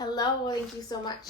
Hello, thank you so much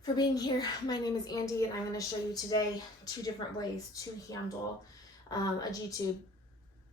for being here. My name is Andy and I'm going to show you today 2 different ways to handle a G-tube.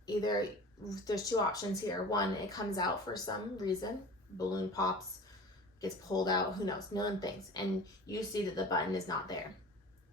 Either there's 2 options here. One, it comes out for some reason, balloon pops, gets pulled out, who knows, million things, and you see that the button is not there.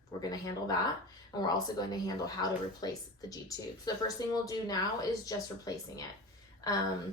We're going to handle that, and we're also going to handle how to replace the G-tube. So the first thing we'll do now is just replacing it.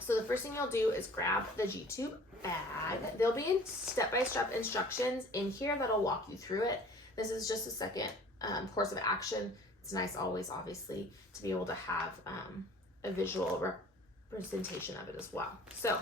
So the first thing you'll do is grab the G-tube bag. There'll be step-by-step instructions in here that'll walk you through it. This is just a second course of action. It's nice always, obviously, to be able to have a visual representation of it as well. So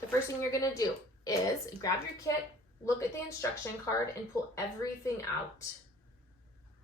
the first thing you're gonna do is grab your kit, look at the instruction card, and pull everything out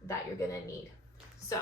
that you're gonna need. So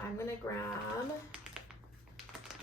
I'm gonna grab,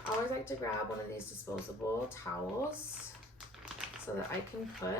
I always like to grab one of these disposable towels so that I can put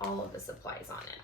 all of the supplies on it.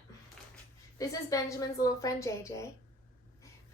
This is Benjamin's little friend JJ.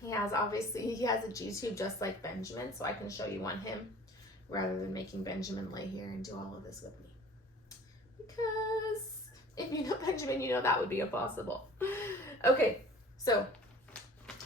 He has a G-tube just like Benjamin, so I can show you on him rather than making Benjamin lay here and do all of this with me. Because if you know Benjamin, you know that would be impossible. Okay, so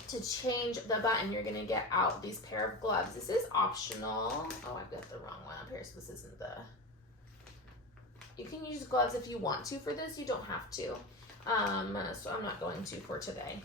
to change the button, you're gonna get out these pair of gloves. This is optional. Oh, I've got the wrong one up here, so this isn't the... You can use gloves if you want to for this, you don't have to. So I'm not going to for today.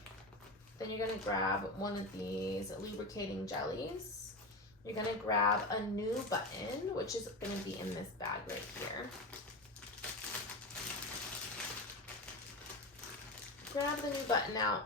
Then you're gonna grab one of these lubricating jellies. You're gonna grab a new button, which is gonna be in this bag right here. Grab the new button out.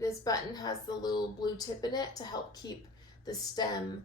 This button has the little blue tip in it to help keep the stem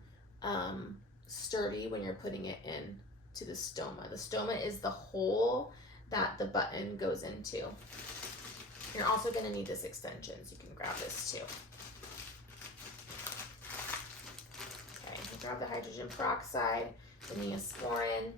sturdy when you're putting it in to the stoma. The stoma is the hole that the button goes into. You're also going to need this extension, so you can grab this too. Okay, you grab the hydrogen peroxide, the neosporin.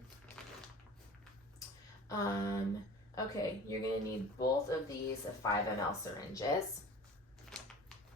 Okay, you're going to need both of these 5 ml syringes.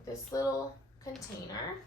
This little container,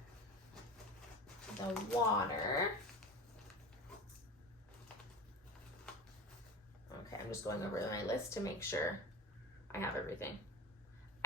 the water. Okay, I'm just going over my list to make sure I have everything.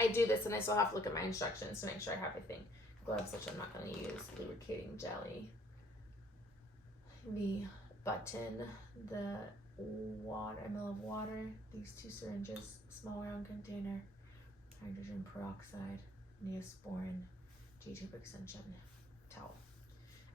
I do this and I still have to look at my instructions to make sure I have everything. Gloves, which I'm not going to use, lubricating jelly, the button, the water, ml of water, these 2 syringes, small round container, hydrogen peroxide, neosporin, G-tube extension, towel.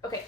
Okay,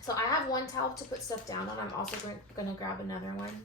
so I have one towel to put stuff down on. I'm also going to grab another one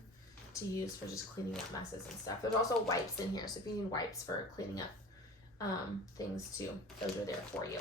to use for just cleaning up messes and stuff. There's also wipes in here, so if you need wipes for cleaning up things too, those are there for you.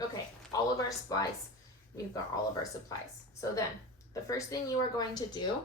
Okay, all of our supplies, we've got all of our supplies. So then, the first thing you are going to do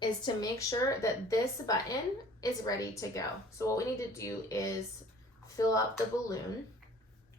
is to make sure that this button is ready to go. So what we need to do is fill up the balloon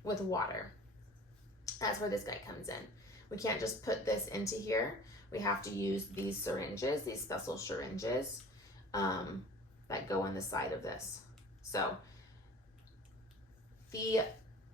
with water. That's where this guy comes in. We can't just put this into here. We have to use these syringes, these special syringes that go in the side of this. So the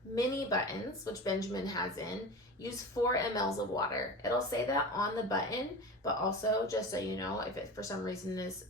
mini buttons, which Benjamin has in, use 4 mLs of water. It'll say that on the button, but also just so you know, if it for some reason is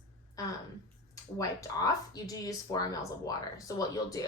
wiped off, you do use 4 mLs of water. So what you'll do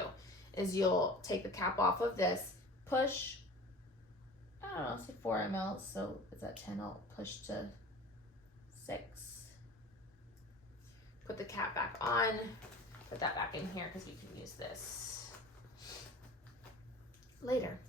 is you'll take the cap off of this, push, I don't know, say 4 mLs, so it's at 10, I'll push to 6. Put the cap back on, put that back in here because you can use this later.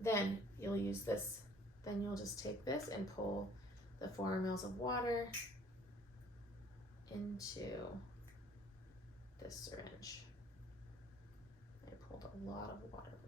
Then you'll use this, then you'll just take this and pull the 4 mLs of water into this syringe. I pulled a lot of water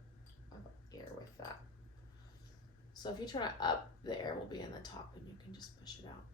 of air with that. So if you turn it up, the air will be in the top and you can just push it out.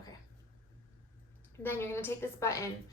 Okay. Then you're gonna take this button.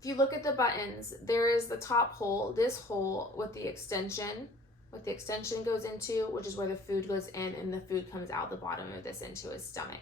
If you look at the buttons, there is the top hole, this hole with the extension, what the extension goes into, which is where the food goes in and the food comes out the bottom of this into his stomach.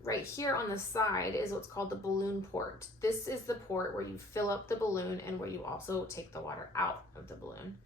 Right here on the side is what's called the balloon port. This is the port where you fill up the balloon and where you also take the water out of the balloon.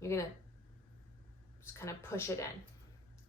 You're gonna just kind of push it in.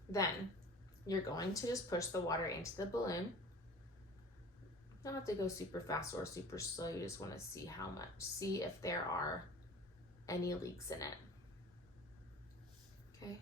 Then you're going to just push the water into the balloon. You don't have to go super fast or super slow. You just want to see how much, see if there are any leaks in it. Okay,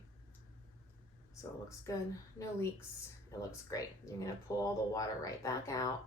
so it looks good, no leaks, it looks great. You're gonna pull all the water right back out.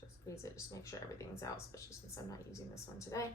Just squeeze it, just make sure everything's out, especially since I'm not using this one today.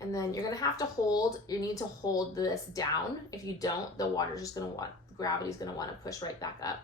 And then you're gonna have to hold, you need to hold this down. If you don't, the water's just gonna gravity's gonna wanna push right back up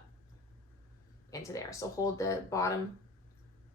into there. So hold the bottom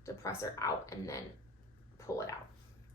depressor out and then pull it out.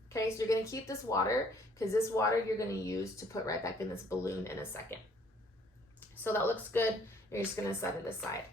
Okay, so you're gonna keep this water because this water you're gonna use to put right back in this balloon in a second. So that looks good. You're just gonna set it aside.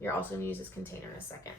You're also gonna use this container in a second.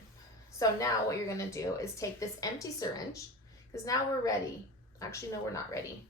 So now what you're gonna do is take this empty syringe, because now we're ready. Actually, no, we're not ready.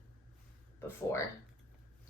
Before,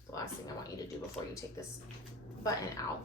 the last thing I want you to do before you take this button out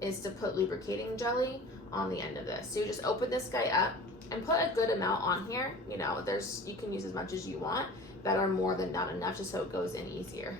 is to put lubricating jelly on the end of this. So you just open this guy up and put a good amount on here. You know, you can use as much as you want. That are more than not enough, just so it goes in easier.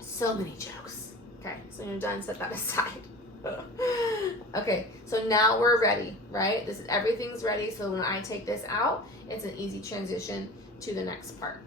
So many jokes. Okay, so when you're done, set that aside. Okay, so now we're ready, right? Everything's ready, so when I take this out, it's an easy transition to the next part.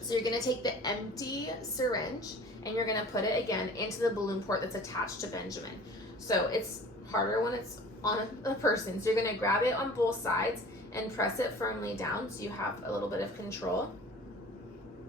So you're gonna take the empty syringe and you're gonna put it again into the balloon port that's attached to Benjamin. So it's harder when it's on a person. So you're gonna grab it on both sides and press it firmly down so you have a little bit of control.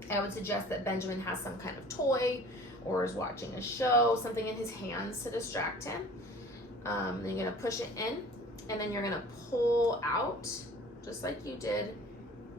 I would suggest that Benjamin has some kind of toy or is watching a show, something in his hands to distract him. Then you're gonna push it in and then you're gonna pull out just like you did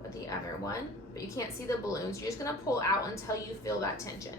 with the other one, but you can't see the balloons. You're just gonna pull out until you feel that tension.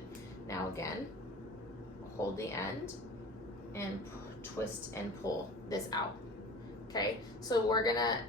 Now again, hold the end and twist and pull this out. Okay, so we're gonna,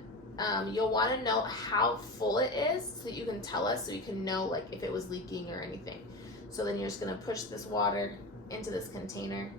you'll wanna know how full it is so that you can tell us, so you can know like if it was leaking or anything. So then you're just gonna push this water into this container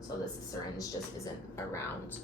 so this syringe just isn't around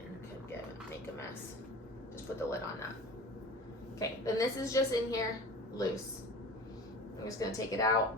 and could make a mess. Just put the lid on that. Okay, then this is just in here loose. I'm just gonna take it out,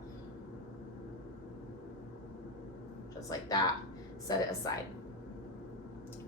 just like that, set it aside.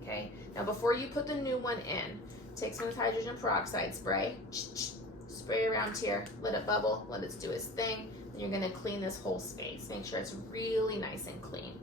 Okay, now before you put the new one in, take some hydrogen peroxide spray, spray around here, let it bubble, let it do its thing, and you're gonna clean this whole space. Make sure it's really nice and clean.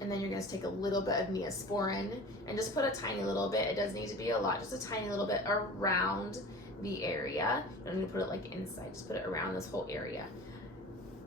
And then you're gonna take a little bit of Neosporin and just put a tiny little bit, it doesn't need to be a lot, just a tiny little bit around the area. You don't need to put it like inside, just put it around this whole area.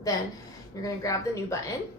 Then you're gonna grab the new button. I'm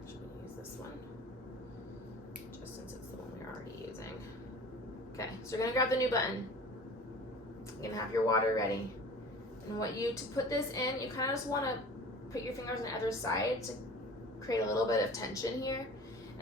actually gonna use this one, just since it's the one we're already using. Okay, so you're gonna grab the new button. You're gonna have your water ready. And to put this in, you kind of just wanna put your fingers on the other side to create a little bit of tension here.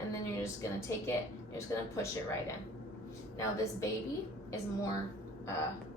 And then you're just gonna take it, you're just gonna push it right in. Now this baby is more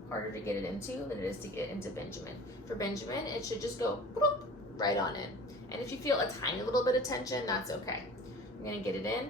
harder to get it into than it is to get into Benjamin. For Benjamin, it should just go bloop, right on in. And if you feel a tiny little bit of tension, that's okay. You're gonna get it in,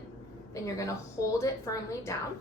then you're gonna hold it firmly down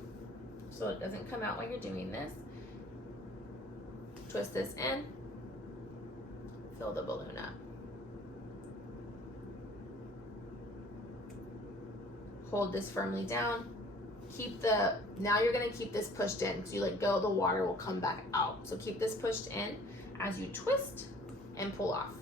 so it doesn't come out while you're doing this. Twist this in, fill the balloon up. Hold this firmly down. Now you're gonna keep this pushed in, because you let go, the water will come back out. So keep this pushed in as you twist and pull off.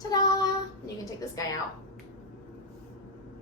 Ta-da! You can take this guy out.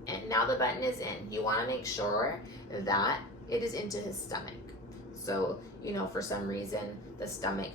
And now the button is in. You wanna make sure that it is into his stomach. So, you know, for some reason, the stomach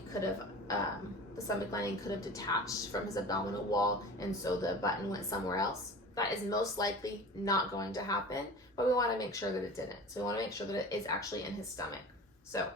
lining could have detached from his abdominal wall, and so the button went somewhere else. That is most likely not going to happen, but we want to make sure that it didn't. So we want to make sure that it is actually in his stomach. So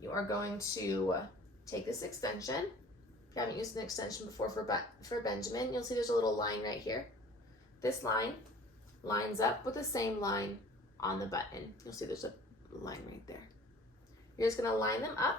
you are going to take this extension. If you haven't used an extension before for Benjamin, you'll see there's a little line right here. This line lines up with the same line on the button. You'll see there's a line right there. You're just going to line them up,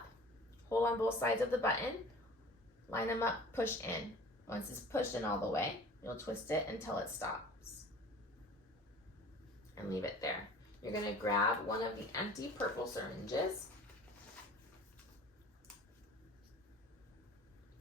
hold on both sides of the button, line them up, push in. Once it's pushed in all the way, you'll twist it until it stops and leave it there. You're gonna grab one of the empty purple syringes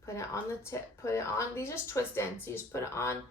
Put it on the tip, put it on, these just twist in. So you just put it on,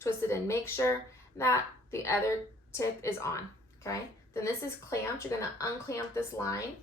twist it in. Make sure that the other tip is on, okay? Then this is clamped. You're gonna unclamp this line,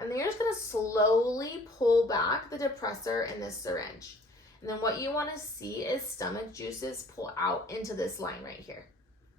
and then you're just gonna slowly pull back the depressor in this syringe. And then what you wanna see is stomach juices pull out into this line right here.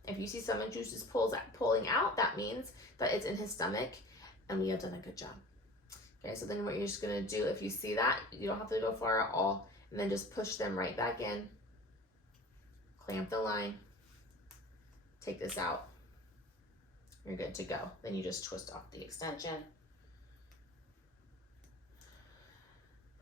If you see stomach juices pulling out, that means that it's in his stomach, and we have done a good job. Okay, so then what you're just gonna do, if you see that, you don't have to go far at all, and then just push them right back in, clamp the line, take this out, you're good to go. Then you just twist off the extension,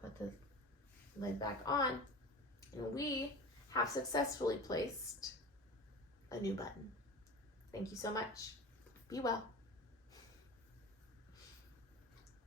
put the lid back on, and we have successfully placed a new button. Thank you so much. Be well.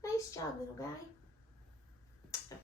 Nice job, little guy.